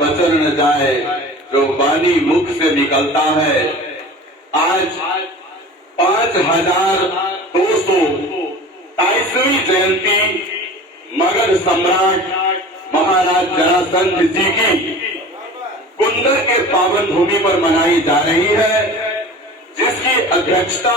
बचर न जाए जो वाणी मुख से निकलता है। आज 5223वीं जयंती मगध सम्राट महाराज जरासंध जी की कुंदर के पावन भूमि पर मनाई जा रही है, जिसकी अध्यक्षता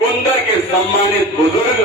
कुंदर के सम्मानित बुजुर्ग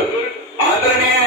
आदरणीय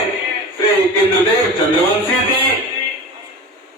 श्री इंद्रदेव चंद्रवंशी जी,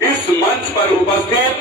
इस मंच पर उपस्थित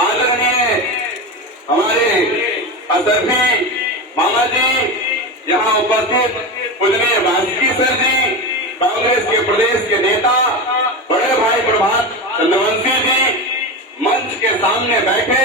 आदरणीय हमारे असरफी मामा जी, यहाँ उपस्थित पूजनीय वाजपेयी सर जी, कांग्रेस के प्रदेश के नेता बड़े भाई प्रभात चंद्रवंशी जी, मंच के सामने बैठे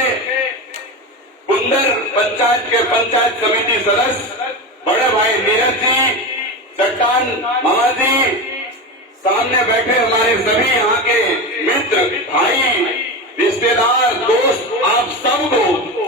कुंदर पंचायत के पंचायत समिति सदस्य बड़े भाई नीरज जी, चट्टान मामा जी, सामने बैठे हमारे सभी यहाँ के मित्र भाई रिश्तेदार दोस्त, आप सबको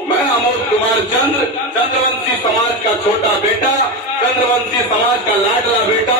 मैं अमोद कुमार चंद्रवंशी समाज का छोटा बेटा, चंद्रवंशी समाज का लाडला बेटा,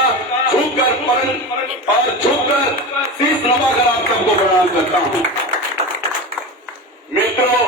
झुककर और झुककर शीश नवाकर आप सबको प्रणाम करता हूँ। मित्रों,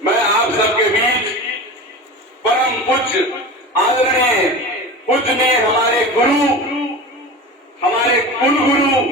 मैं आप सबके बीच परम पूज्य आदरणीय पूजनीय हमारे गुरु, हमारे कुल गुरु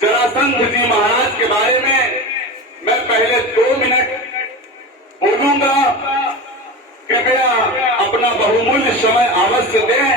जरासंध जी महाराज के बारे में मैं पहले 2 मिनट बोलूंगा। कृपया अपना बहुमूल्य समय अवश्य दें।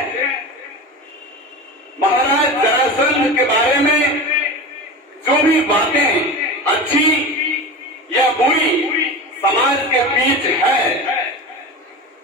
महाराज जरासंध के बारे में जो भी बातें अच्छी या बुरी समाज के बीच है,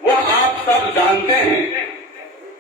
वो आप सब जानते हैं।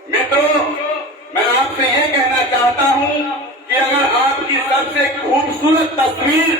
मित्रों, मैं आपसे ये कहना चाहता हूं कि अगर आपकी सबसे खूबसूरत तस्वीर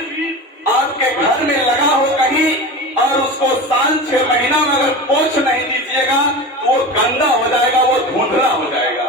आपके घर में लगा हो कहीं और उसको साल 6 महीना में अगर पोंछ नहीं दीजिएगा तो वो गंदा हो जाएगा, वो धुंधला हो जाएगा।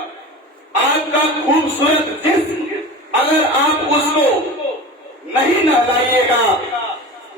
आपका खूबसूरत जिस्म अगर आप उसको नहीं नहलाइएगा,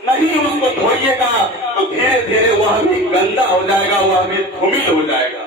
नहीं उसको धोइएगा तो धीरे धीरे वह भी गंदा हो जाएगा, वह भी धूमिल हो जाएगा।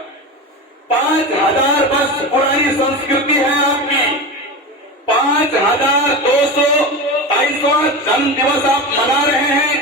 5000 वर्ष पुरानी संस्कृति है आपकी। 5223वां जन्म दिवस आप मना रहे हैं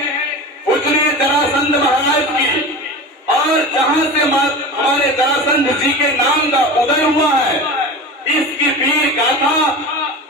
पूजनीय जरासंध महाराज की, और जहां से हमारे जरासंध जी के नाम का उदय हुआ है, इसकी वीर गाथा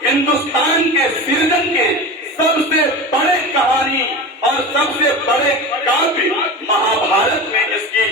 हिंदुस्तान के सृजन के सबसे बड़े कहानी और सबसे बड़े काव्य महाभारत में इसकी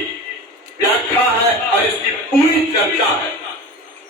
व्याख्या है और इसकी पूरी चर्चा है।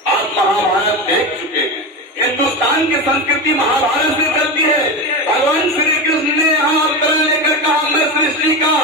आप महाभारत देख चुके हैं। हिंदुस्तान की संस्कृति महाभारत से चलती है। भगवान श्री कृष्ण ने यहाँ अवतार लेकर कहा, मैं सृष्टि का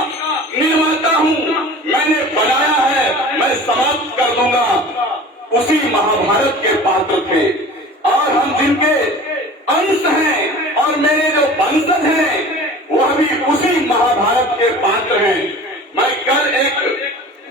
निर्माता हूँ, मैंने बनाया है, मैं समाप्त कर दूंगा। उसी महाभारत के पात्र थे और हम जिनके अंश हैं और मेरे जो वंशज हैं वह भी उसी महाभारत के पात्र हैं। मैं कल एक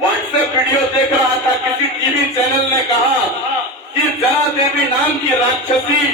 व्हाट्सएप वीडियो देख रहा था, किसी टीवी चैनल ने कहा कि जरा देवी नाम की राक्षसी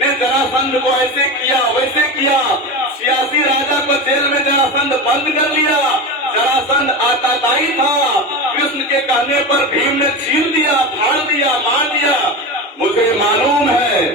ने जरासंध को ऐसे किया वैसे किया, सियासी राजा को जेल में जरासंध बंद कर लिया, जरासंध आताताई था, कृष्ण के कहने पर भीम ने छीन दिया, फाड़ दिया, मार दिया। मुझे मालूम है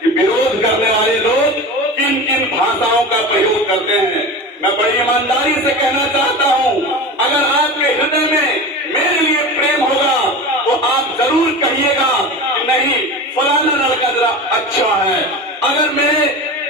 कि विरोध करने वाले लोग किन किन भाषाओं का प्रयोग करते हैं। मैं बड़ी ईमानदारी से कहना चाहता हूँ, अगर आपके हृदय में मेरे लिए प्रेम होगा तो आप जरूर कहिएगा कि नहीं, फलाना लड़का जरा अच्छा है। अगर मेरे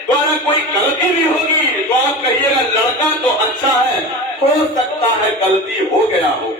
द्वारा कोई गलती भी होगी तो आप कहिएगा लड़का तो अच्छा है, हो सकता है गलती हो गया हो।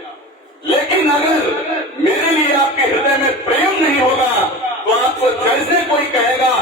लेकिन अगर मेरे लिए आपके हृदय में प्रेम नहीं होगा तो आपको जैसे कोई कहेगा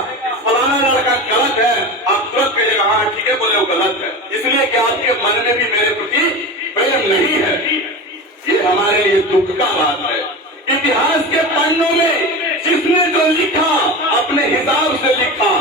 फलाना लड़का गलत है, आप तुरंत कहिएगा हाँ ठीक है, बोले वो गलत है, इसलिए कि आपके मन में भी मेरे प्रति प्रेम नहीं है। ये हमारे लिए दुख का बात है। इतिहास के पन्नों में जिसने जो लिखा अपने हिसाब से लिखा।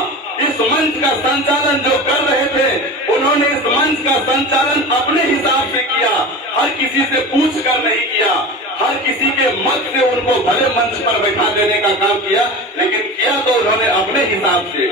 इस मंच का संचालन जो कर रहे थे उन्होंने इस मंच का संचालन अपने हिसाब से किया, हर किसी से पूछ कर नहीं किया, हर किसी के मत से उनको भले मंच पर बैठा देने का काम किया, लेकिन किया तो उन्होंने अपने हिसाब से।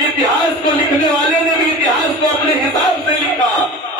इतिहास को लिखने वाले ने भी इतिहास को अपने हिसाब से लिखा,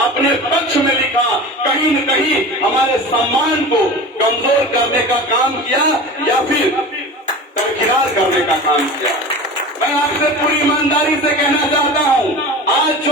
अपने पक्ष में लिखा, कहीं न कहीं हमारे सम्मान को कमजोर करने का काम किया या फिर तरकीरार करने का काम किया। मैं आपसे पूरी ईमानदारी से कहना चाहता हूँ, आज जो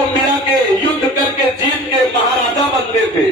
को मिला के युद्ध करके जीत के महाराजा बनते थे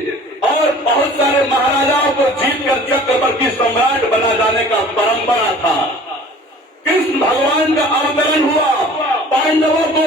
और बहुत सारे महाराजाओं को जीत कर चक्रवर्ती सम्राट बना जाने का परंपरा था। कृष्ण भगवान का अवतरण हुआ पांडवों को।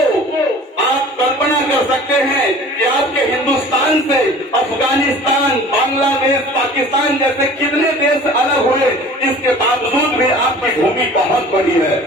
आप कल्पना कर सकते हैं कि आपके हिंदुस्तान से अफगानिस्तान, बांग्लादेश, पाकिस्तान जैसे कितने देश अलग हुए, इसके बावजूद भी आपकी भूमि बहुत बड़ी है।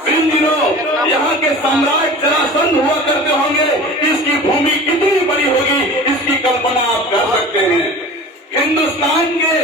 जिन दिनों यहाँ के सम्राट जरासंध हुआ करते होंगे, इसकी भूमि कितनी बड़ी होगी, इसकी कल्पना आप कर सकते हैं। हिंदुस्तान के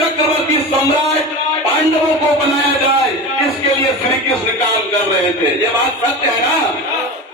चक्रवर्ती सम्राट पांडवों को बनाया जाए, इसके लिए श्री कृष्ण काम कर रहे थे। ये बात सत्य है ना?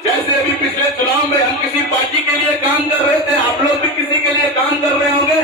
जैसे अभी पिछले चुनाव में हम किसी पार्टी के लिए काम कर रहे थे, आप लोग भी किसी के लिए काम कर रहे होंगे।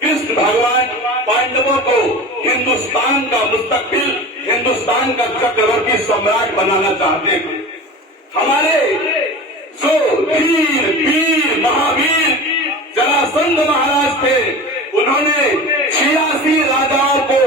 कृष्ण भगवान पांडवों को हिंदुस्तान का मुस्तकबिल, हिंदुस्तान का चक्रवर्ती सम्राट बनाना चाहते थे। हमारे जो धीर वीर महावीर जरासंध महाराज थे, उन्होंने 86 राजाओं को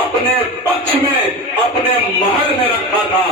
अपने पक्ष में, अपने महल में रखा था।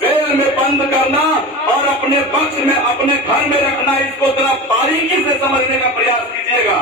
जेल में बंद करना और अपने पक्ष में, अपने घर में रखना, इसको जरा बारीकी से समझने का प्रयास कीजिएगा।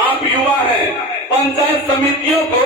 आप युवा हैं, पंचायत समितियों को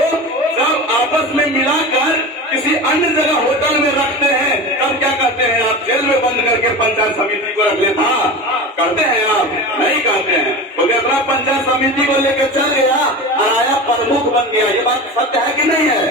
जब आपस में मिलाकर किसी अन्य जगह होटल में रखते हैं, तब क्या करते हैं? आप जेल में बंद करके पंचायत समिति को रख लेते हैं, करते हैं? आप नहीं करते हैं। तो अपना पंचायत समिति को लेकर चल गया और आया प्रमुख बन गया। ये बात सत्य है कि नहीं है?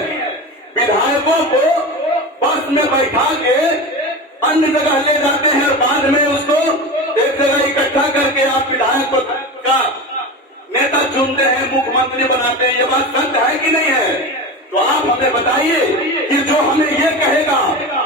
विधायकों को बस में बैठा के अन्य जगह ले जाते हैं और बाद में उसको एक जगह इकट्ठा करके आप विधायक का नेता चुनते हैं, मुख्यमंत्री बनाते हैं। ये बात सत्य है कि नहीं है? तो आप हमें बताइए कि जो हमें ये कहेगा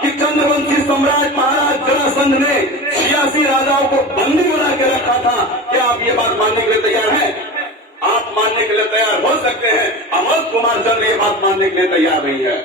कि चंद्रवंशी सम्राट महाराज जरासंध ने 86 राजाओं को बंदी बना के रखा था, क्या आप ये बात मानने के लिए तैयार हैं? आप मानने के लिए तैयार हो सकते हैं, अमोद कुमार चंद्र ये बात मानने के लिए तैयार नहीं है।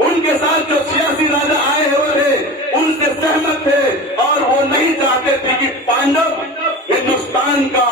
उनके साथ जो 86 राजा आए हुए थे, उनसे सहमत थे और वो नहीं चाहते थे कि पांडव हिंदुस्तान का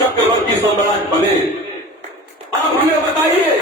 चक्रवर्ती सम्राट बने। आप हमें बताइए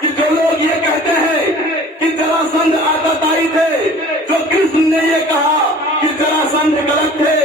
कि जो लोग ये कहते हैं कि जरासंध आतताई थे, जो कृष्ण ने ये कहा कि जरासंध गलत थे,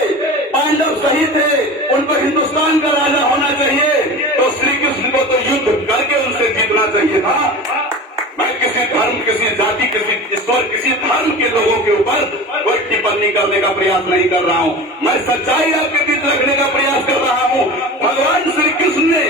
पांडव सही थे, उनको हिंदुस्तान का राजा होना चाहिए, तो श्री कृष्ण को तो युद्ध करके उनसे जीतना चाहिए था। मैं किसी धर्म, किसी जाति, किसी ईश्वर, किसी धर्म के लोगों के ऊपर कोई टिप्पणी करने का प्रयास नहीं कर रहा हूँ। मैं सच्चाई आपके बीच रखने का प्रयास कर रहा हूँ। भगवान श्री कृष्ण ने,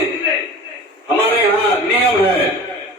हमारे यहाँ नियम है,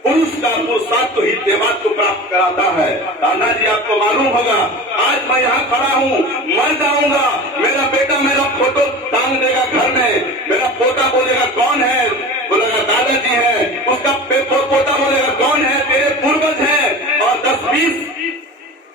पुरुष का पुरुषार्थ ही देवात्व को प्राप्त कराता है। दादा जी आपको मालूम होगा, आज मैं यहाँ खड़ा हूँ, मर जाऊंगा, मेरा बेटा मेरा फोटो टांग देगा घर में, मेरा पोता बोलेगा कौन है, बोलेगा दादाजी है, उसका पोता बोलेगा कौन है, तेरे पूर्वज है, और 10-20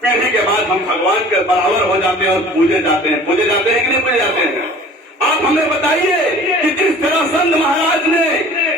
पीढ़ी के बाद हम भगवान के बराबर हो जाते हैं और पूजे जाते हैं। पूजे जाते हैं कि नहीं पूजे जाते हैं? आप हमें बताइए कि जिस जरासंध महाराज ने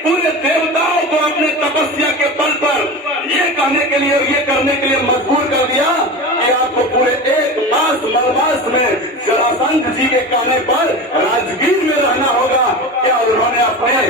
पूरे देवताओं को अपने तपस्या के बल पर ये कहने के लिए और ये करने के लिए मजबूर कर दिया कि आपको पूरे 1 मास मलमास में जरासंध जी के कहने पर राजगीर में रहना होगा, क्या उन्होंने अपने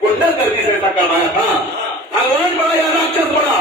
कुंडल दर्जी से ऐसा करवाया था? भगवान बड़ा या राक्षस बड़ा?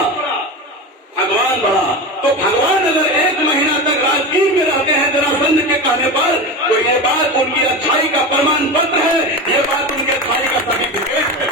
भगवान बड़ा। तो भगवान अगर 1 महीना तक राजगीर में रहते हैं जरासंध के कहने पर, तो ये बात उनकी अच्छाई का प्रमाण पत्र है, ये बात उनकी अच्छाई का सर्टिफिकेट है।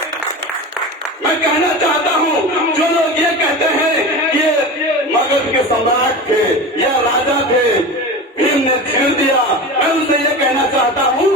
मैं कहना चाहता हूँ, जो लोग ये कहते हैं कि ये मगध के सम्राट थे या राजा थे, भीम ने छीन दिया, मैं उनसे ये कहना चाहता हूँ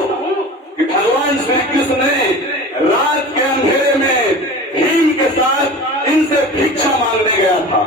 कि भगवान श्री कृष्ण ने रात के अंधेरे में भीम के साथ इनसे भिक्षा मांगने गया था।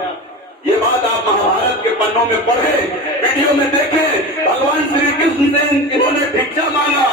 ये बात आप महाभारत के पन्नों में पढ़े, वीडियो में देखें। भगवान श्री कृष्ण से इन्होंने भिक्षा मांगा।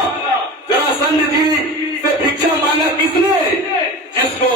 जरासंध जी से भिक्षा मांगा किसने? जिसको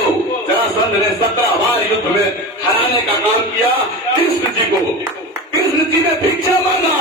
जरासंध ने 17 बार युद्ध में हराने का काम किया, कृष्ण जी को। कृष्ण जी ने भिक्षा मांगा,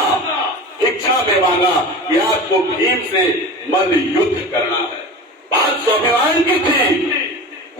भिक्षा में मांगा कि आपको भीम से मल युद्ध करना है। बात स्वाभिमान की थी,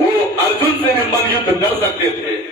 वो अर्जुन से भी मल युद्ध कर सकते थे।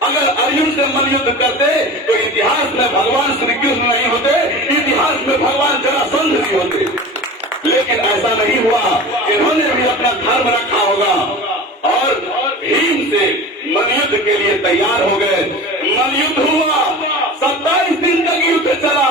अगर अर्जुन से मल युद्ध करते तो इतिहास में भगवान श्री कृष्ण नहीं होते, इतिहास में भगवान जरासंध जी होते। लेकिन ऐसा नहीं हुआ। इन्होंने भी अपना धर्म रखा होगा और भीम से मलयुद्ध के लिए तैयार हो गए। मलयुद्ध हुआ, 27 दिन तक युद्ध चला।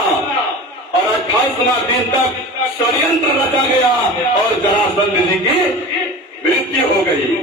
और 28वां दिन तक षड्यंत्र रचा गया और जरासंध जी की मृत्यु हो गई।